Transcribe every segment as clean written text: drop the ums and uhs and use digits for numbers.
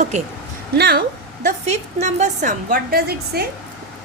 Okay, now the fifth number sum, what does it say?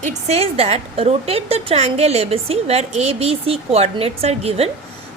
It says that rotate the triangle ABC where ABC coordinates are given.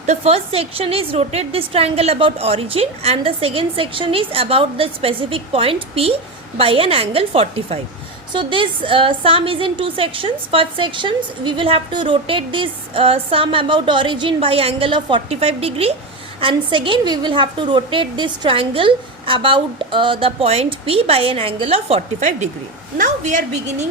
The first section is rotate this triangle about origin, and the second section is about the specific point P by an angle 45. So this sum is in two sections. First sections, we will have to rotate this sum about origin by angle of 45 degree, and second we will have to rotate this triangle about the point P by an angle of 45 degree. Now we are beginning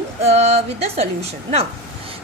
with the solution. Now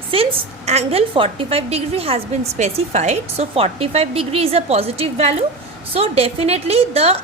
since angle 45 degree has been specified, so 45 degree is a positive value, so definitely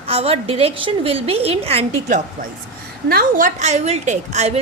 our direction will be in anti-clockwise. Now what I will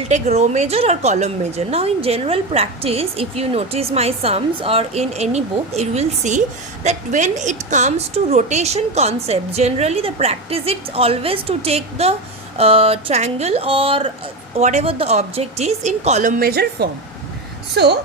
take row measure or column measure. Now in general practice, if you notice my sums or in any book, you will see that when it comes to rotation concept, generally the practice is always to take the triangle or whatever the object is in column measure form. So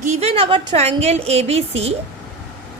given our triangle ABC,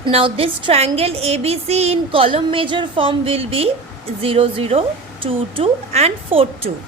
now this triangle ABC in column measure form will be 0, 0, 2, 2 and 4, 2.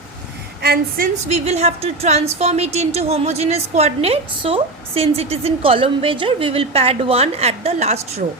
And since we will have to transform it into homogeneous coordinate, so since it is in column measure, we will pad 1 at the last row.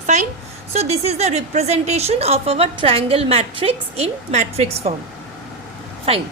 Fine. So this is the representation of our triangle matrix in matrix form. Fine.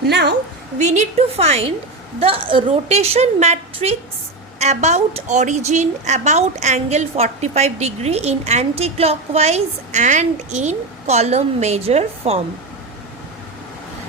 Now we need to find the rotation matrix about origin, about angle 45 degree in anti-clockwise and in column measure form.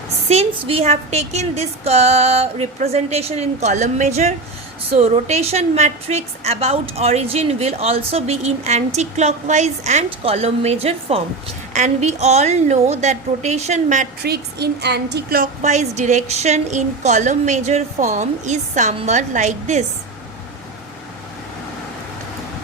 Since we have taken this representation in column measure, so rotation matrix about origin will also be in anti-clockwise and column measure form. And we all know that rotation matrix in anti-clockwise direction in column measure form is somewhat like this.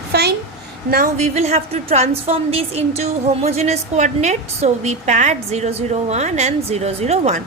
Fine. Now we will have to transform this into homogeneous coordinate. So we pad 0, 0, 1 and 0, 0, 1.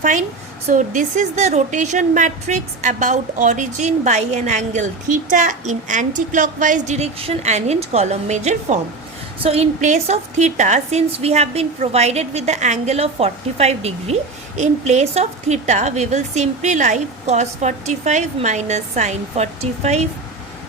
Fine. So this is the rotation matrix about origin by an angle theta in anti-clockwise direction and in column measure form. So in place of theta, since we have been provided with the angle of 45 degree, in place of theta we will simply write cos 45 minus sin 45,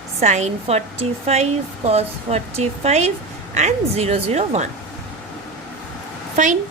sin 45, cos 45 and 0, 0, 1. Fine.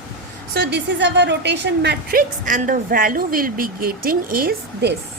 So this is our rotation matrix and the value we'll be getting is this.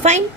Fine.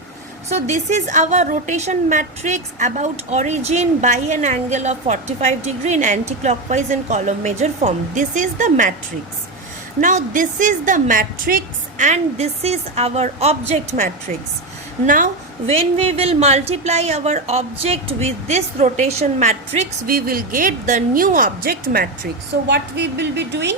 So this is our rotation matrix about origin by an angle of 45 degree in anti-clockwise and column measure form. This is the matrix. Now this is the matrix and this is our object matrix. Now when we will multiply our object with this rotation matrix, we will get the new object matrix. So what we will be doing,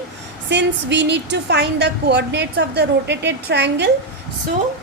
since we need to find the coordinates of the rotated triangle, so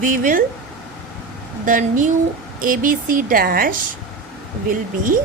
we will, the new ABC dash will be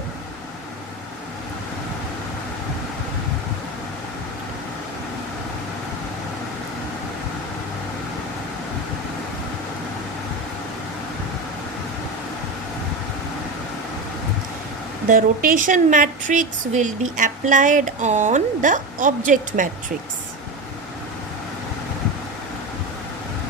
the rotation matrix will be applied on the object matrix,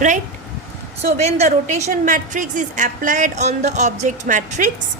right? So when the rotation matrix is applied on the object matrix,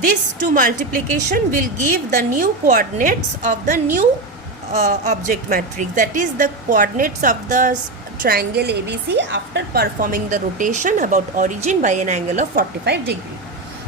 this two multiplication will give the new coordinates of the new object matrix, that is the coordinates of the triangle ABC after performing the rotation about origin by an angle of 45 degree.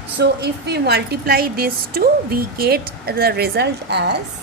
So if we multiply these two, we get the result as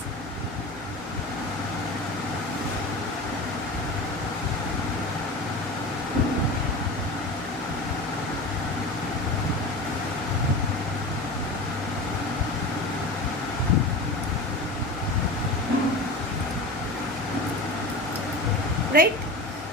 right.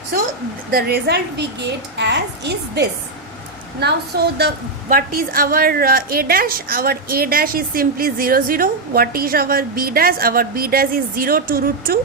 So the result we get as is this. Now, so what is our a dash? Our a dash is simply 0 0. What is our b dash? Our b dash is 0 to root 2.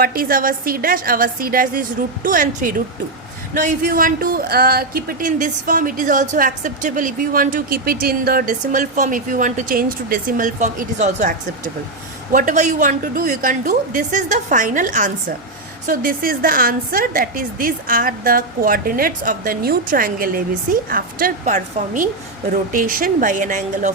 What is our c dash? Our c dash is root 2 and 3 root 2. Now, if you want to keep it in this form, it is also acceptable. If you want to keep it in the decimal form, if you want to change to decimal form, it is also acceptable. Whatever you want to do, you can do. This is the final answer. So this is the answer, that is, these are the coordinates of the new triangle ABC after performing rotation by an angle of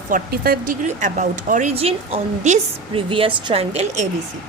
45 degree about origin on this previous triangle ABC.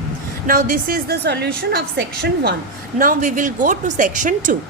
Now this is the solution of section 1. Now we will go to section 2.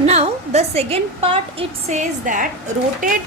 Now the second part, it says that rotate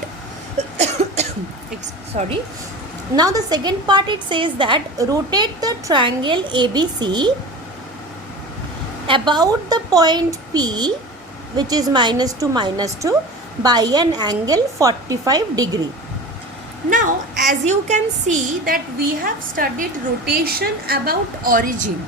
Now the second part, it says that rotate the triangle ABC about the point P, which is -2 -2, by an angle 45 degree. Now as you can see that we have studied rotation about origin.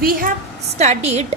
We have studied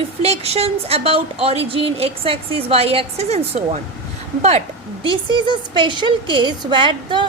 reflections about origin, x-axis, y-axis and so on. But this is a special case where the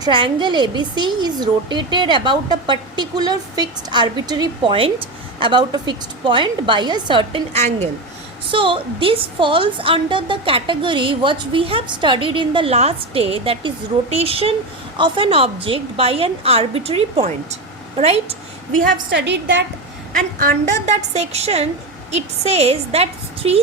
triangle ABC is rotated about a particular fixed arbitrary point, about a fixed point by a certain angle. So this falls under the category which we have studied in the last day, that is rotation of an object by an arbitrary point, right? We have studied that, and under that section it says that 3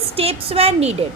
steps were needed.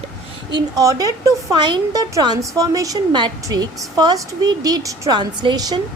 In order to find the transformation matrix, first we did translation,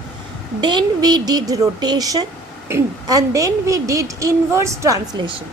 then we did rotation, and then we did inverse translation.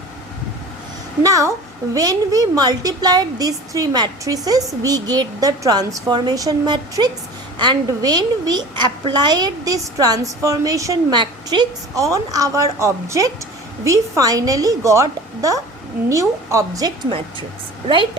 Now when we multiplied these 3 matrices, we get the transformation matrix, and when we applied this transformation matrix on our object, we finally got the new object matrix, right?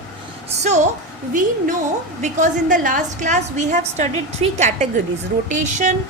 So we know, because in the last class we have studied 3 categories: rotation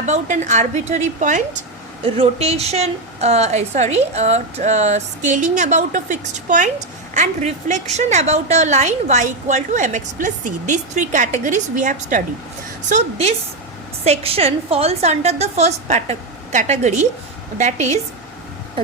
about an arbitrary point, rotation scaling about a fixed point, and reflection about a line y equal to mx plus c. These 3 categories we have studied. So this section falls under the first category, that is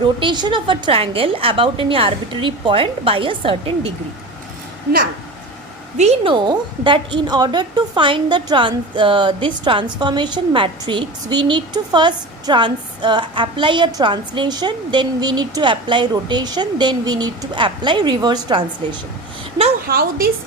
rotation of a triangle about any arbitrary point by a certain degree. Now we know that in order to find the this transformation matrix, we need to first apply a translation, then we need to apply rotation, then we need to apply reverse translation. Now how this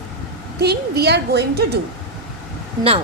thing we are going to do? Now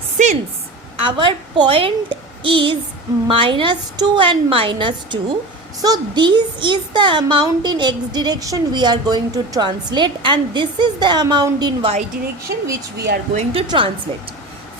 since our point is -2 and -2, so this is the amount in x direction we are going to translate, and this is the amount in y direction which we are going to translate.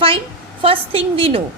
Fine, first thing we know.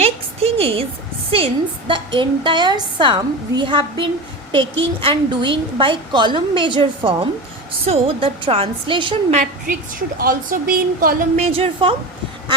Next thing is, since the entire sum we have been taking and doing by column measure form, so the translation matrix should also be in column measure form,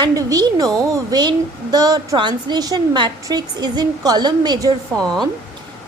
and we know when the translation matrix is in column measure form,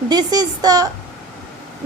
this is the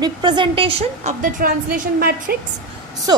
representation of the translation matrix. So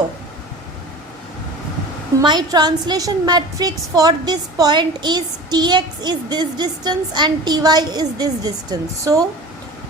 my translation matrix for this point is tx is this distance and ty is this distance. So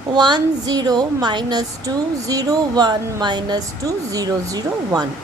1 0 -2 0 1 -2 0 0 1.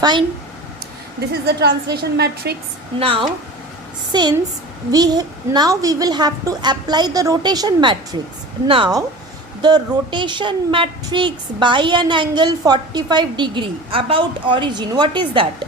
Fine, this is the translation matrix. Now since we will have to apply the rotation matrix. Now the rotation matrix by an angle 45 degree about origin, what is that?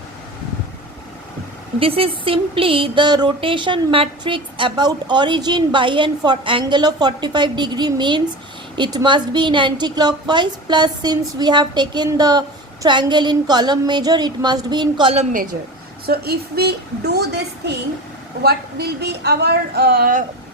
This is simply the rotation matrix about origin by an angle of 45 degree, means it must be in anti-clockwise, plus since we have taken the triangle in column measure, it must be in column measure. So if we do this thing, what will be our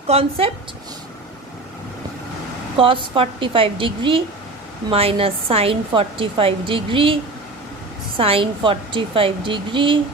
concept? Cos 45 degree minus sin 45 degree, sin 45 degree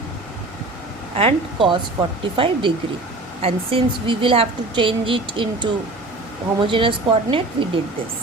and cos 45 degree. And since we will have to change it into homogeneous coordinate, we did this.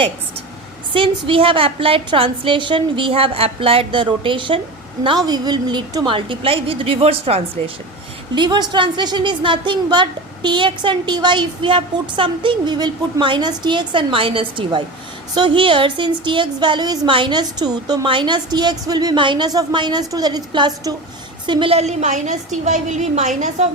Next, Since we have applied translation, we have applied the rotation. Now we will need to multiply with reverse translation. Reverse translation is nothing but tx and ty. If we have put something, we will put minus tx and minus ty. So here, since tx value is minus 2, so minus tx will be minus of minus 2, that is plus 2. Similarly, minus ty will be minus of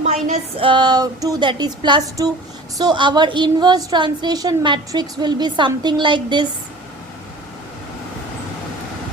minus 2, that is plus 2. So our inverse translation matrix will be something like this.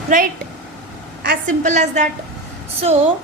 Right? As simple as that. So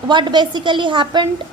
what basically happened?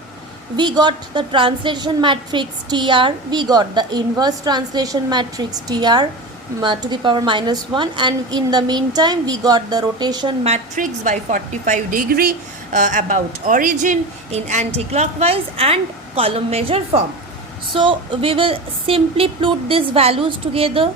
We got the translation matrix TR, we got the inverse translation matrix TR to the power minus 1, and in the meantime we got the rotation matrix by 45 degree about origin in anti-clockwise and column measure form. So we will simply put these values together.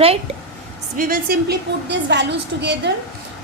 Right? So we will simply put these values together,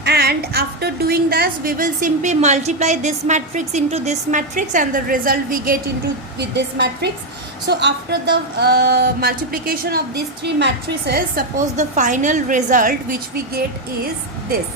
and after doing this we will simply multiply this matrix into this matrix, and the result we get into with this matrix. So after the multiplication of these three matrices, suppose the final result which we get is this.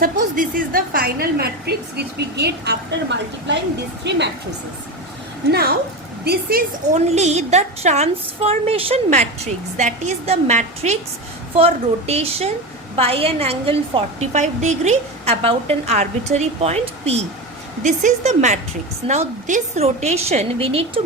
Suppose this is the final matrix which we get after multiplying these three matrices. Now this is only the transformation matrix, that is the matrix for rotation by an angle 45 degree about an arbitrary point P. This is the matrix. Now this rotation we need to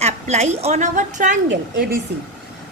apply on our triangle ABC.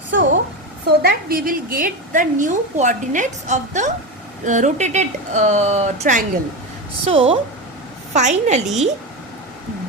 So that we will get the new coordinates of the rotated triangle. So finally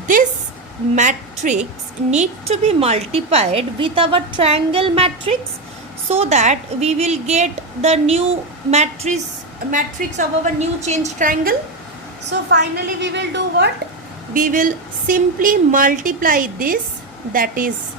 this matrix need to be multiplied with our triangle matrix, so that we will get the new matrix of our new changed triangle. So finally we will do what? We will simply multiply this, that is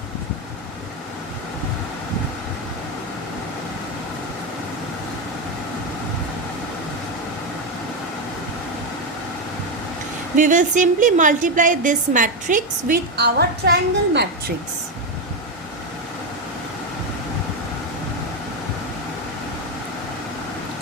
we will simply multiply this matrix with our triangle matrix.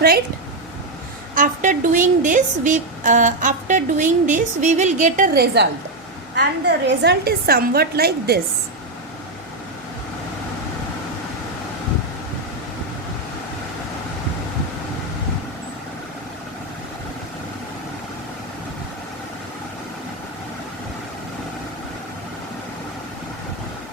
Right? After doing this, we will get a result, and the result is somewhat like this.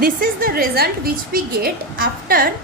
This is the result which we get after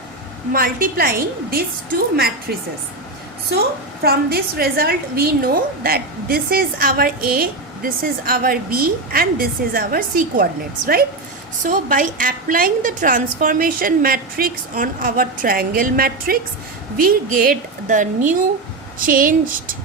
multiplying these two matrices. So from this result we know that this is our A, this is our B, and this is our C coordinates, right? So by applying the transformation matrix on our triangle matrix, we get the new changed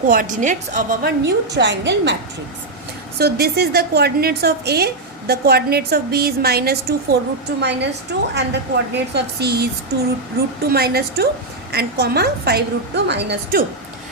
coordinates of our new triangle matrix. So this is the coordinates of A. The coordinates of B is minus 2, 4 root 2 minus 2, and the coordinates of C is 2 root 2 minus 2 and comma 5 root 2 minus 2.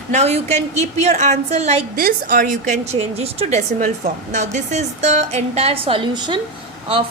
Now you can keep your answer like this, or you can change it to decimal form. Now this is the entire solution of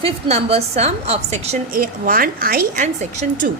fifth number sum of section 1I and section 2.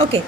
Okay,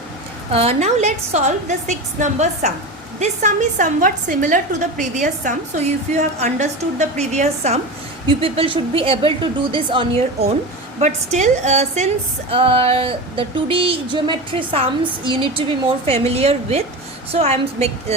now let's solve the sixth number sum. This sum is somewhat similar to the previous sum. So if you have understood the previous sum, you people should be able to do this on your own. But still, since the 2D geometry sums you need to be more familiar with, so I am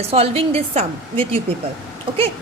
solving this sum with you people. Okay.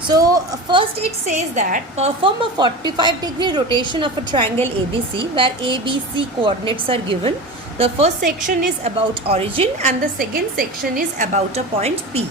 So first it says that perform a 45-degree rotation of a triangle ABC where ABC coordinates are given. The first section is about origin and the second section is about a point P.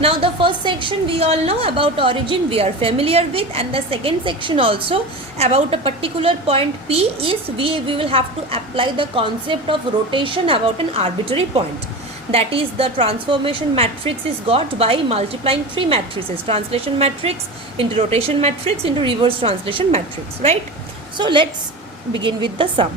Now the first section we all know about origin, we are familiar with, and the second section also about a particular point P is we will have to apply the concept of rotation about an arbitrary point. That is, the transformation matrix is got by multiplying three matrices: translation matrix into rotation matrix into reverse translation matrix, right? So let's begin with the sum.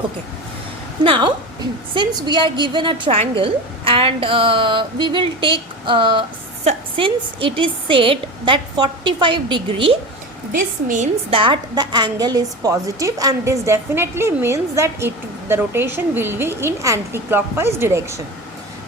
Okay. Now, since we are given a triangle and we will take, since it is said that 45 degree, this means that the angle is positive, and this definitely means that the rotation will be in anti-clockwise direction.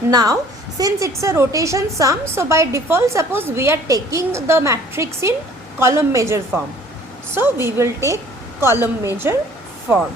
Now, since it's a rotation sum, so by default, suppose we are taking the matrix in column measure form. So, we will take column measure form,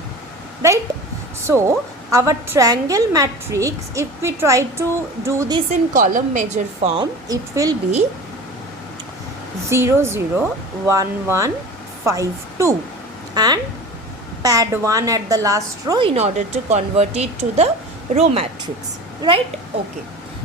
right? So, our triangle matrix, if we try to do this in column measure form, it will be 0, 0, 1, 1, 5, 2 and pad 1 at the last row in order to convert it to the row matrix, right? Okay.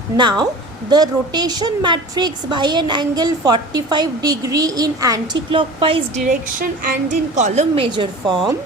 Now, the rotation matrix by an angle 45 degree in anti-clockwise direction and in column measure form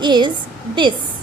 is this.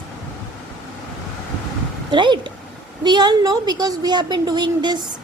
Right, we all know because we have been doing this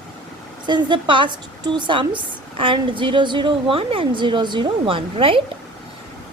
since the past two sums, and 0, 0, 1 and 0, 0, 1, right?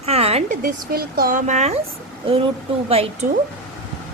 And this will come as root 2 by 2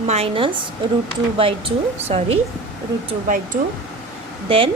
minus root 2 by 2, root 2 by 2, then,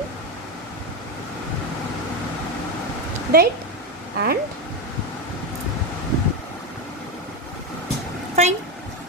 right, and fine.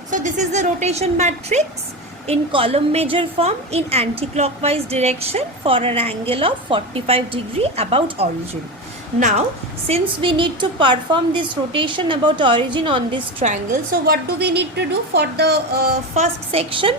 So this is the rotation matrix in column measure form in anti-clockwise direction for an angle of 45 degree about origin. Now, since we need to perform this rotation about origin on this triangle, so what do we need to do for the first section?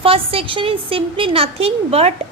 First section is simply nothing but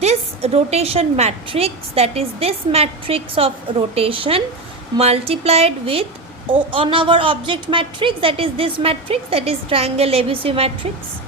this rotation matrix, that is this matrix of rotation multiplied with on our object matrix, that is this matrix, that is triangle ABC matrix.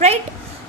Right,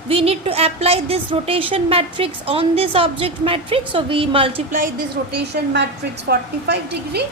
we need to apply this rotation matrix on this object matrix, so we multiply this rotation matrix 45 degree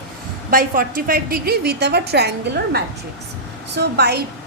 by 45 degree with our triangular matrix. So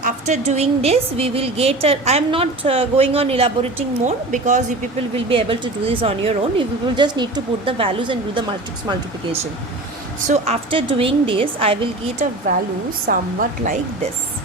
after doing this we will get I am not going on elaborating more because you people will be able to do this on your own. You will just need to put the values and do the matrix multiplication. So after doing this I will get a value somewhat like this.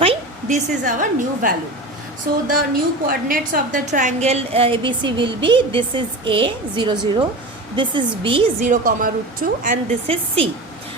Fine, this is our new value. So the new coordinates of the triangle ABC will be, this is A 0 0, this is B 0 comma root 2 and this is C.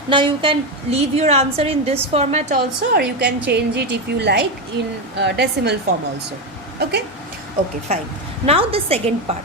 Now you can leave your answer in this format also, or you can change it if you like in decimal form also. Okay, fine. Now the second part.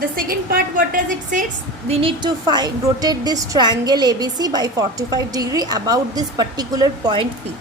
The second part, what does it say? We need to rotate this triangle ABC by 45 degree about this particular point P.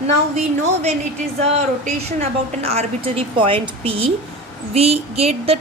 Now we know when it is a rotation about an arbitrary point P, we get the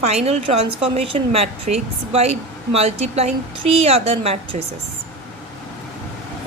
final transformation matrix by multiplying three other matrices,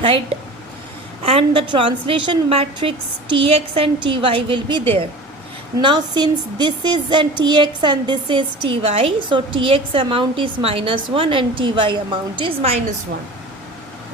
right? And the translation matrix Tx and Ty will be there. Now since this is an Tx and this is Ty, so Tx amount is -1 and Ty amount is -1,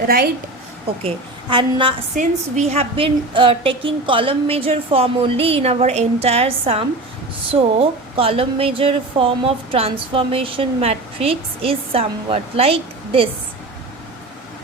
right? Okay, and now, since we have been taking column measure form only in our entire sum, so column measure form of transformation matrix is somewhat like this,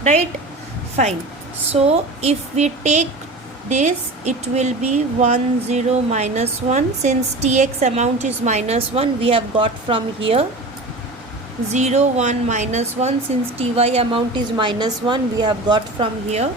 right? Fine. So if we take this, it will be 1 0 -1. Since Tx amount is -1, we have got from here 0 1 -1. Since Ty amount is -1, we have got from here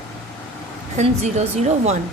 and 0, 0, 1.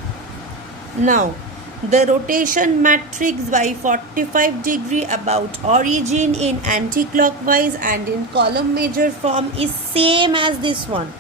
Now, the rotation matrix by 45 degree about origin in anti-clockwise and in column measure form is same as this one,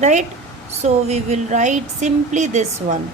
right? So we will write simply this one.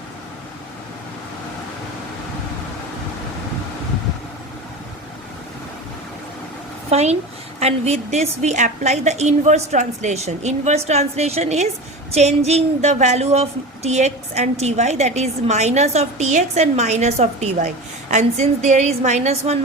Fine. And with this we apply the inverse translation. Inverse translation is changing the value of tx and ty, that is minus of tx and minus of ty. And since there is minus 1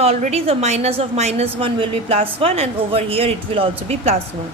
already, the minus of minus 1 will be plus 1, and over here it will also be plus 1.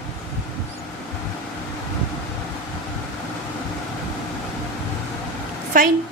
Fine.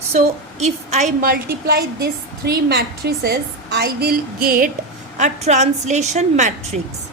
So if I multiply these three matrices, I will get a translation matrix,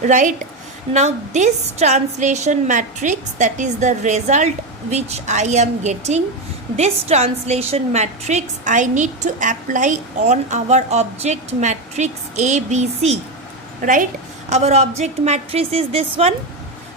right? Now this translation matrix, that is the result which I am getting, this translation matrix I need to apply on our object matrix ABC, right? Our object matrix is this one.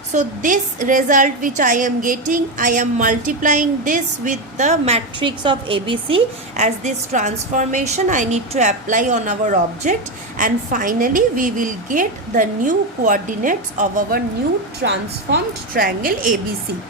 So this result which I am getting, I am multiplying this with the matrix of ABC as this transformation I need to apply on our object, and finally we will get the new coordinates of our new transformed triangle ABC.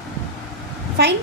Fine?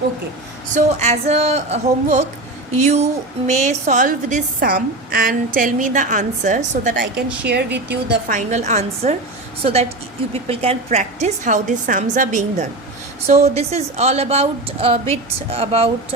Okay. So as a homework, you may solve this sum and tell me the answer so that I can share with you the final answer, so that you people can practice how these sums are being done. So this is all about a bit about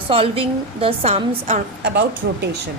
solving the sums about rotation.